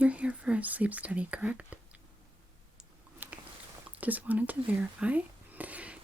You're here for a sleep study, correct? Okay. Just wanted to verify.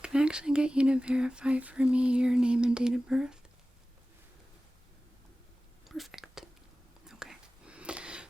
Can I actually get you to verify for me your name and date of birth? Perfect. Okay.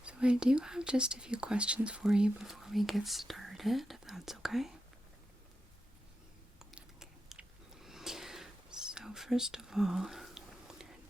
So I do have just a few questions for you before we get started, if that's okay. Okay. So first of all,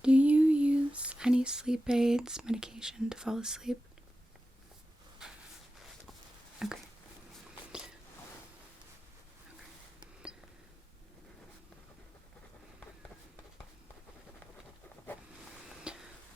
do you use any sleep aids, medication to fall asleep? Okay.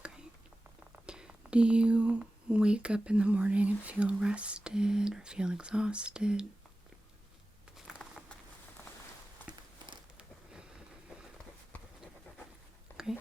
Okay. Do you wake up in the morning and feel rested or feel exhausted? Okay.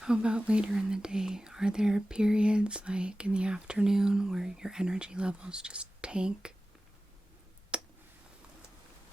How about later in the day? Are there periods like in the afternoon where your energy levels just tank?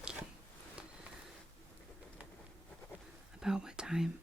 Okay. About what time?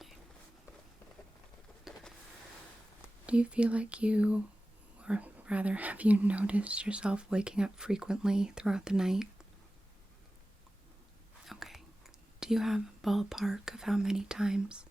Okay. Do you feel like you, or rather, have you noticed yourself waking up frequently throughout the night? Okay. Do you have a ballpark of how many times?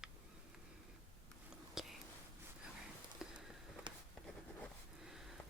Okay. Okay.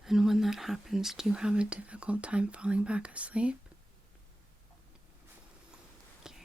And when that happens, do you have a difficult time falling back asleep? Okay.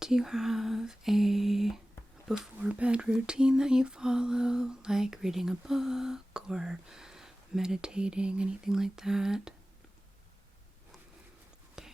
Do you have a before bed routine that you follow, like reading a book or meditating, anything like that? Okay.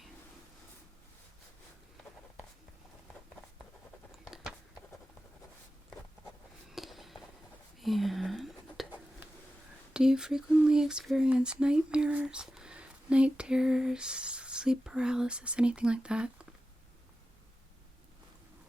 And do you frequently experience nightmares, night terrors, sleep paralysis, anything like that?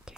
Okay.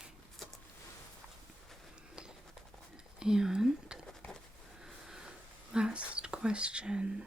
And last question,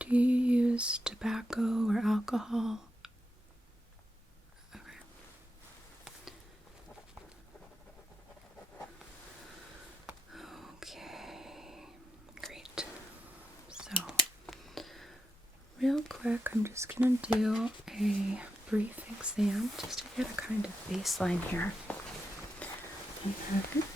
do you use tobacco or alcohol? Okay. Okay, great. So, real quick, I'm just gonna do a brief exam just to get a kind of baseline here. And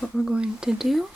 what we're going to do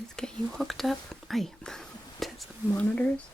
is get you hooked up to some monitors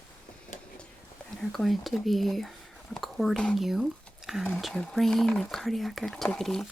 that are going to be recording you and your brain and cardiac activity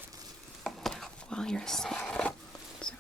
while you're asleep. So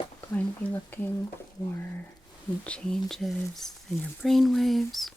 I'm going to be looking for any changes in your brain waves,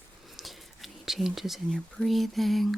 any changes in your breathing,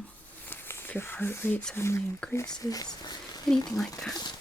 if your heart rate suddenly increases, anything like that.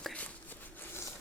Okay,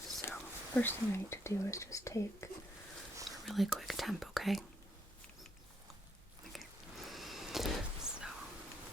so first thing I need to do is just take a really quick temp, okay? Okay, so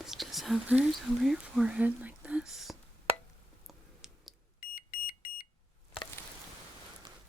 this just hovers over your forehead like this.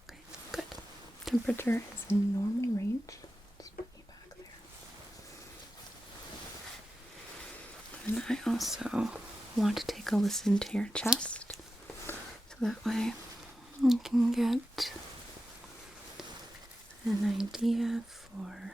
Okay, good. Temperature is in normal range. Just put you back there. And I also want to take a listen to your chest, so that way you can get an idea for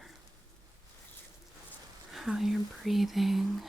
how you're breathing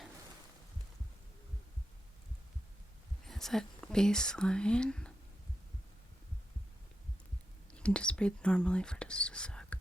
is at baseline. You can just breathe normally for just a sec.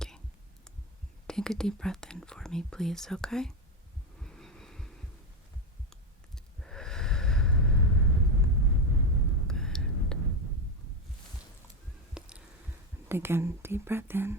Okay. Take a deep breath in for me, please, okay? Good. And again, deep breath in.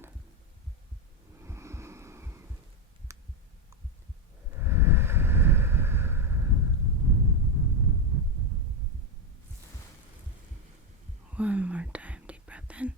One more time, deep breath in.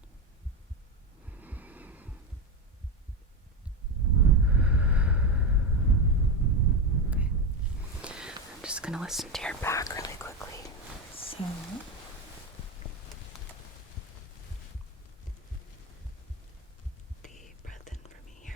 going to listen to your back really quickly. So, deep breath in for me here.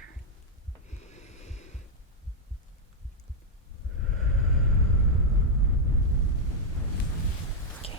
Okay,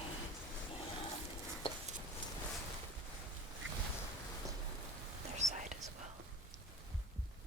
and other side as well.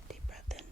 Deep breath in.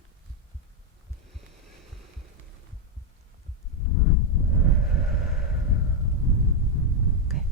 Okay,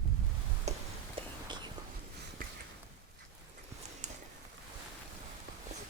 thank you.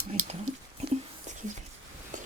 I don't, excuse me,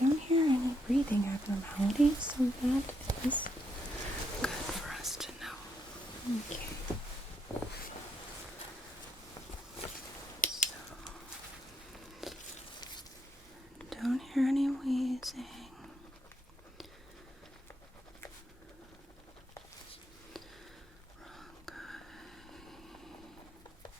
don't hear any breathing abnormalities, so that is good for us to know. Okay. So, don't hear any wheezing.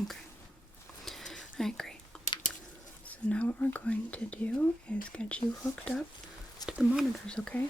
Okay. Alright, great. So now what we're going to do is get you hooked up to the monitors, okay?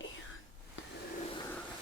And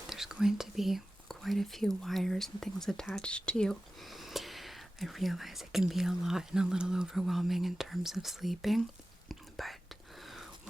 there's going to be quite a few wires and things attached to you. I realize it can be a lot and a little overwhelming in terms of sleeping, but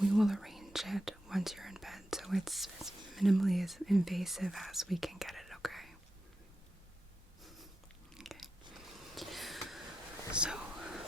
we will arrange it once you're in bed, so it's as minimally as invasive as we can get it, okay? Okay. So,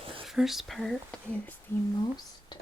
the first part is the most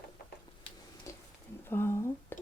involved,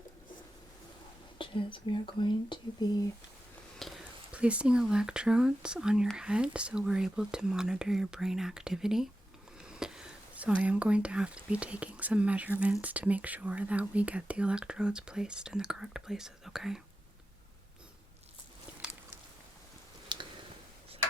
which is we are going to be placing electrodes on your head so we're able to monitor your brain activity. So I am going to have to be taking some measurements to make sure that we get the electrodes placed in the correct places, okay? So,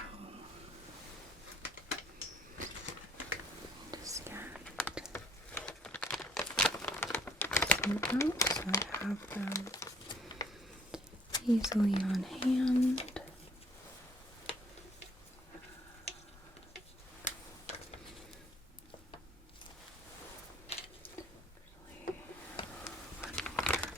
just get some out so I have them easily on hand.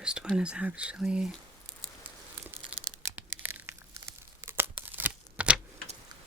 First one is actually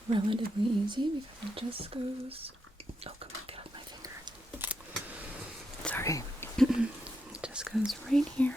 relatively easy because it just goes, oh come on, get off my finger. Sorry. It just goes right here.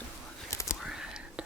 Middle of your forehead.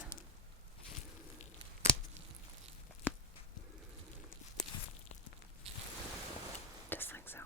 Just like so.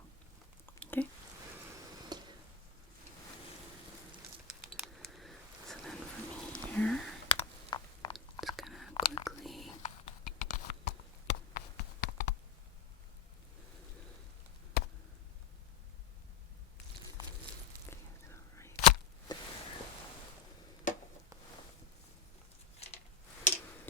Okay? So then from here, just gonna quickly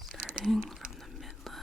starting from the midline.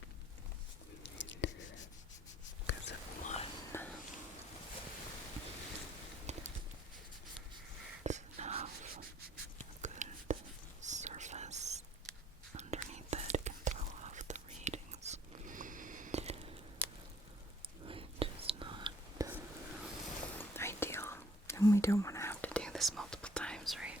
We don't want to have to do this multiple times, right?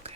Okay.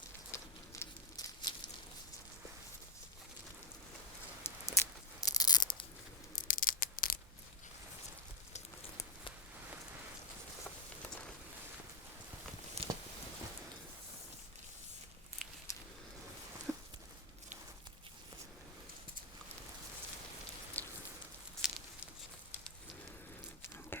Okay,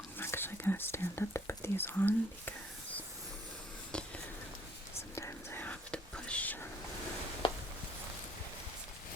I'm actually going to stand up to put these on because sometimes I have to push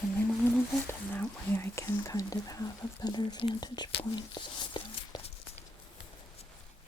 them in a little bit, and that way I can kind of have a better vantage point so I don't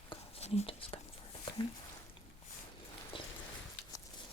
cause any discomfort, okay?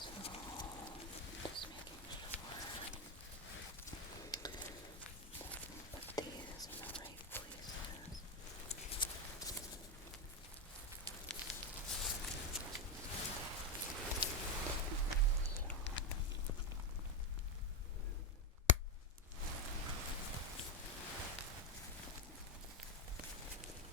So, just making sure put these in the right places.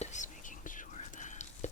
Just making sure that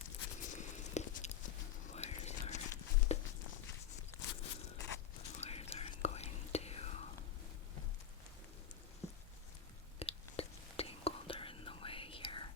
wires aren't going to get tangled or in the way here.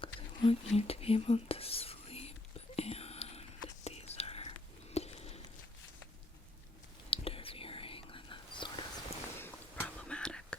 Because I want you to be able to sleep, and these are interfering, and that's sort of problematic.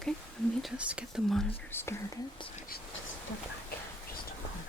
Okay, let me just get the monitor started. So I just step back here for just a moment.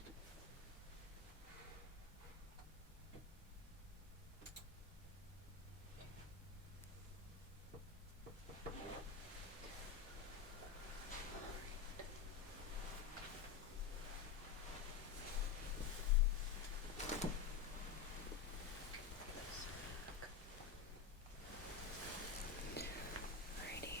Alrighty.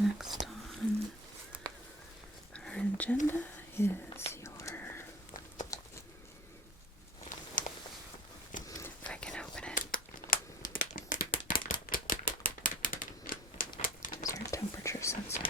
Next on our agenda is if I can open it, is your temperature sensor.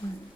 one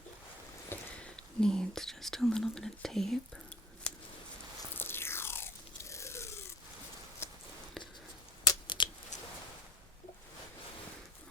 needs just a little bit of tape.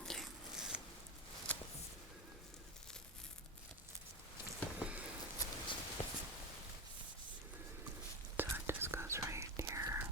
Okay. So it just goes right here.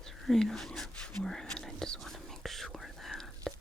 It's right on your forehead. I just want to make sure that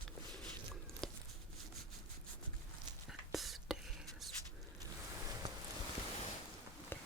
it stays. Okay.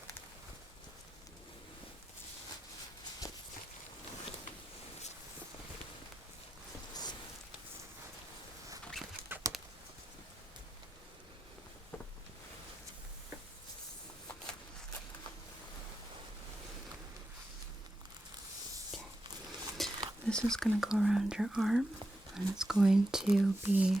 This is going to go around your arm, and it's going to be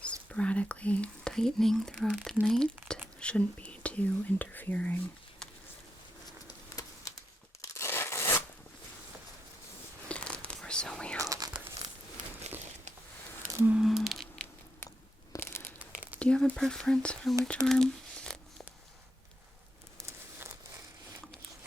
sporadically tightening throughout the night. Shouldn't be too interfering. Or so we hope. Do you have a preference for which arm?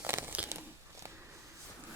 Okay.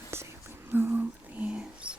Let's see if we move these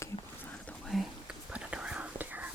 cables out of the way. We can put it around here.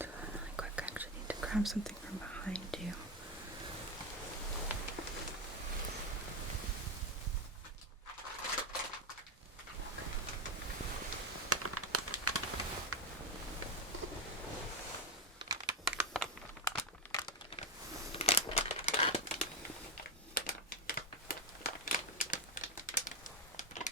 Really quick, I actually need to grab something from behind you.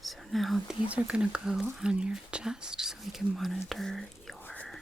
So now these are going to go on your chest so we can monitor your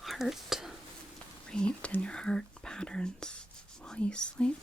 heart rate and your heart patterns while you sleep.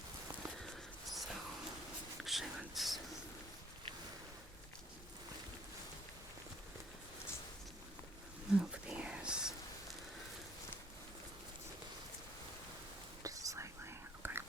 So actually let's move these just slightly. Okay.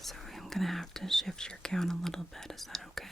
So I'm going to have to shift your count a little bit. Is that okay?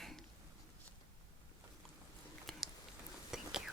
Thank you.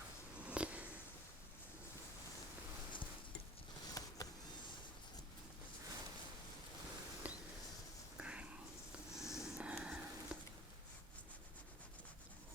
Okay.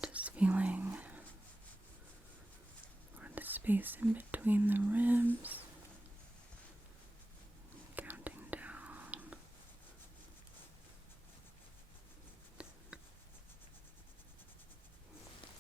Just feeling for the space in between the ribs. Counting down.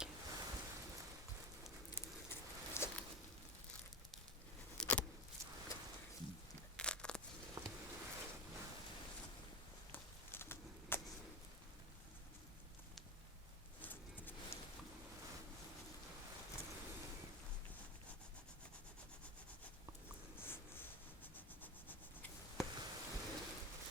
Okay.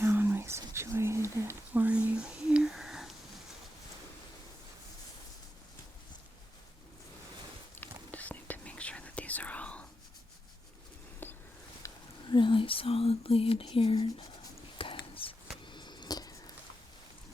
gown we situated it for you here. Just need to make sure that these are all really solidly adhered, because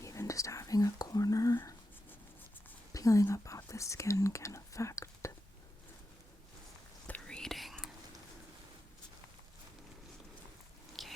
even just having a corner peeling up off the skin can affect the reading. Okay.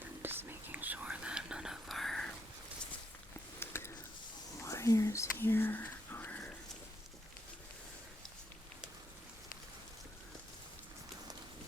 I'm just making sure that none of our wires here are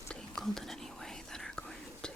tangled in any way that are going to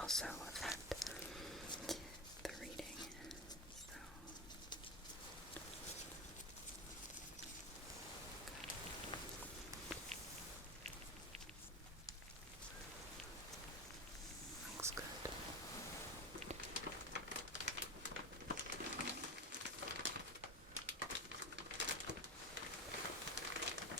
also affect the reading. So looks good.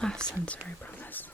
Last sensor, I promise.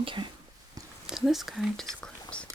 Okay, so this guy just clips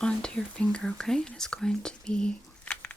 onto your finger, okay? And it's going to be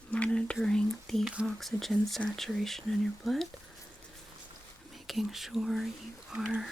monitoring the oxygen saturation in your blood, making sure you are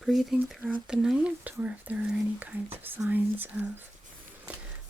breathing throughout the night, or if there are any kinds of signs of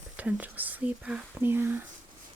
potential sleep apnea,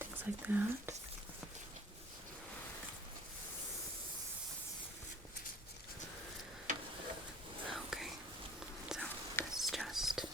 things like that. Okay, so this just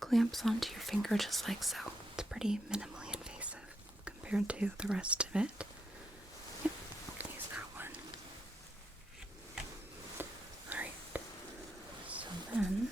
clamps onto your finger just like so. It's pretty minimally invasive compared to the rest of it. Yep, use that one. Alright, so then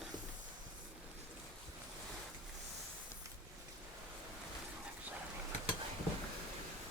actually let me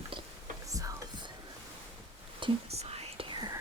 put myself to the side here.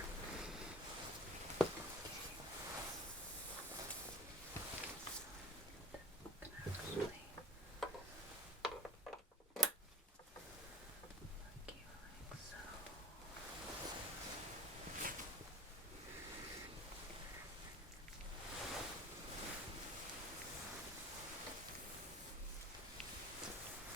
Actually, like so.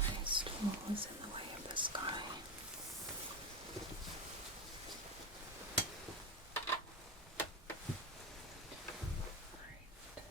My stool is in the way of this guy. Alright,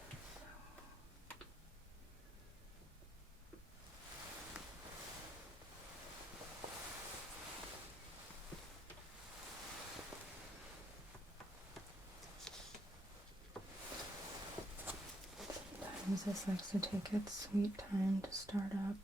sometimes this likes to take its sweet time to start up.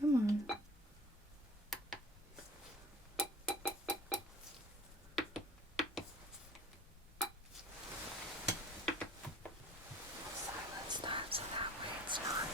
Come on. Silence that so that way it's not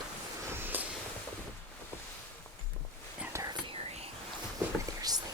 interfering with your sleep.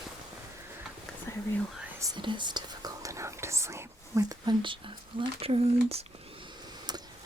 Because I realize it is difficult enough to sleep with a bunch of electrodes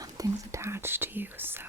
and things attached to you, so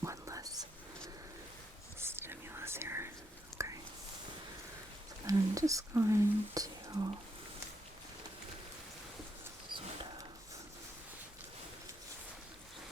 one less stimulus here. Okay. So then I'm just going to sort of,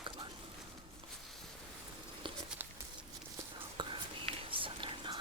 come on, Velcro these so they're not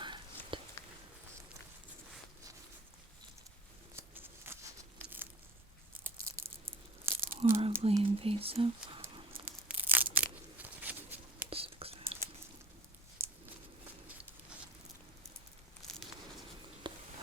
horribly invasive.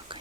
Okay.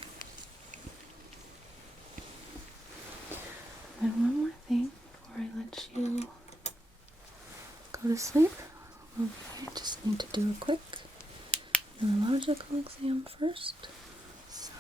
And one more thing before I let you go to sleep. Okay, I just need to do a quick neurological exam first. So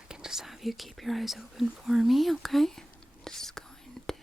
I can just have you keep your eyes open for me, okay? I'm just going to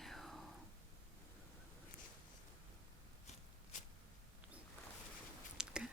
good.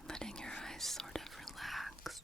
I'm letting your eyes sort of relax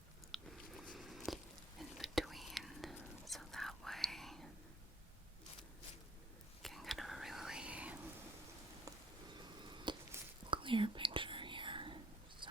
in between, so that way you can get a really clear picture here. So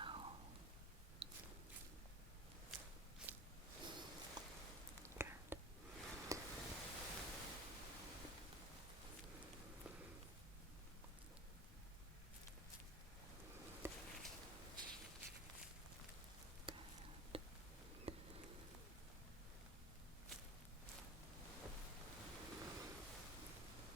good.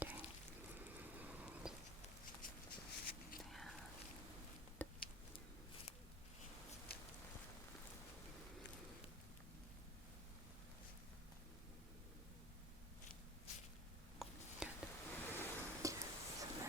Okay.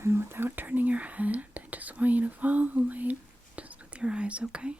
And without turning your head, I just want you to follow the light just with your eyes, okay?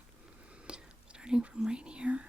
Starting from right here.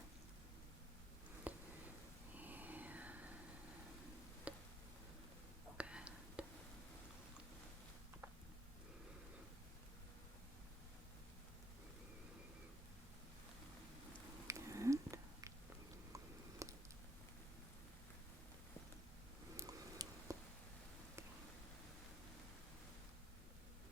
And good.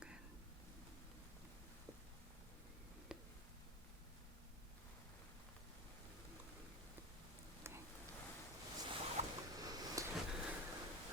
Good.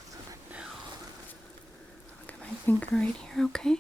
So then now, look at my finger right here, okay? I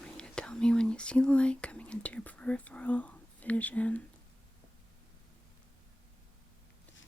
want you to tell me when you see the light coming into your peripheral vision.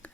Good.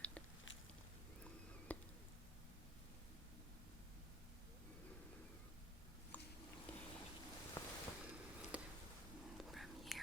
From here.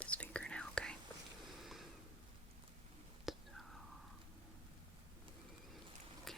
This finger now, okay? So, okay.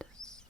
Just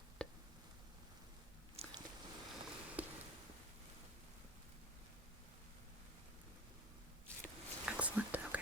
excellent, okay.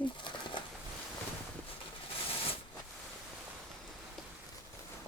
Right.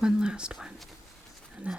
One last one, and then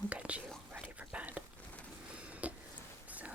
we'll get you ready for bed. So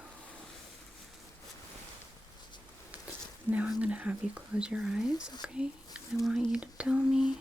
now I'm going to have you close your eyes, okay? And I want you to tell me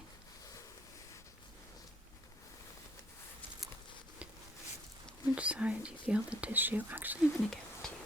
which side you feel the tissue. Actually, I'm going to give it to you.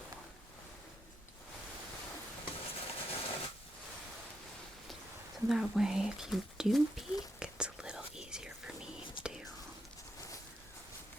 So that way, if you do peek, it's a little easier for me to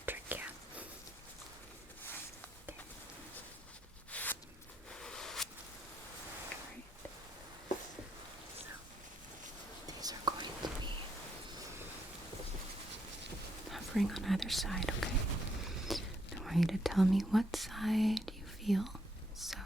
trick you. Okay. Alright. So, these are going to be hovering on either side, okay? I want you to tell me what side you feel. So,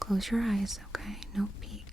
close your eyes, okay? No peeking.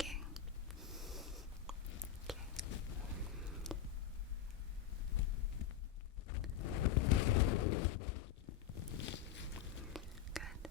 Okay. Good.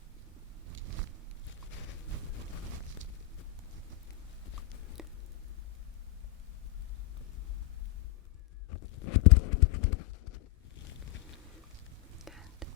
Good.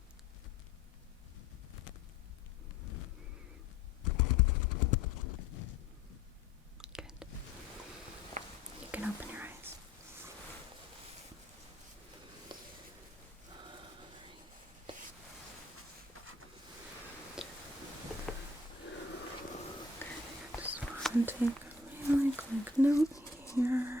and take a really quick note here.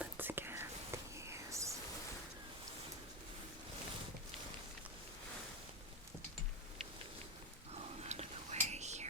Let's get these all out of the way here.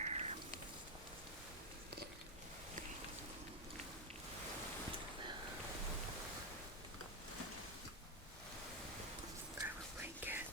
Grab a blanket.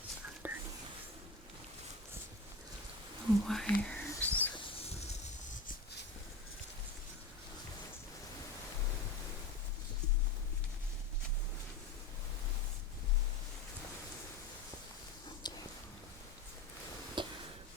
This underneath the wires.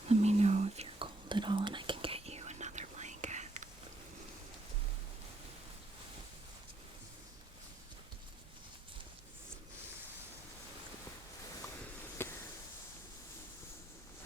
Let me know if you're cold at all and I can get you another blanket.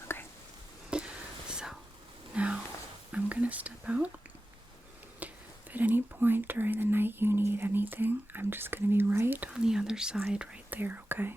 Okay, so now I'm gonna step out. If at any point during the night you need anything, I'm just gonna be right on the other side right there, okay?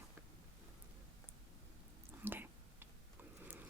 Okay.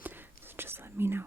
So just let me know.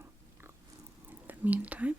In the meantime,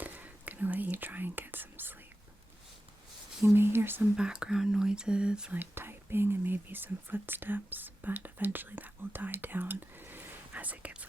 I'm gonna let you try and get some sleep. You may hear some background noises like typing and maybe some footsteps, but eventually that will die down as it gets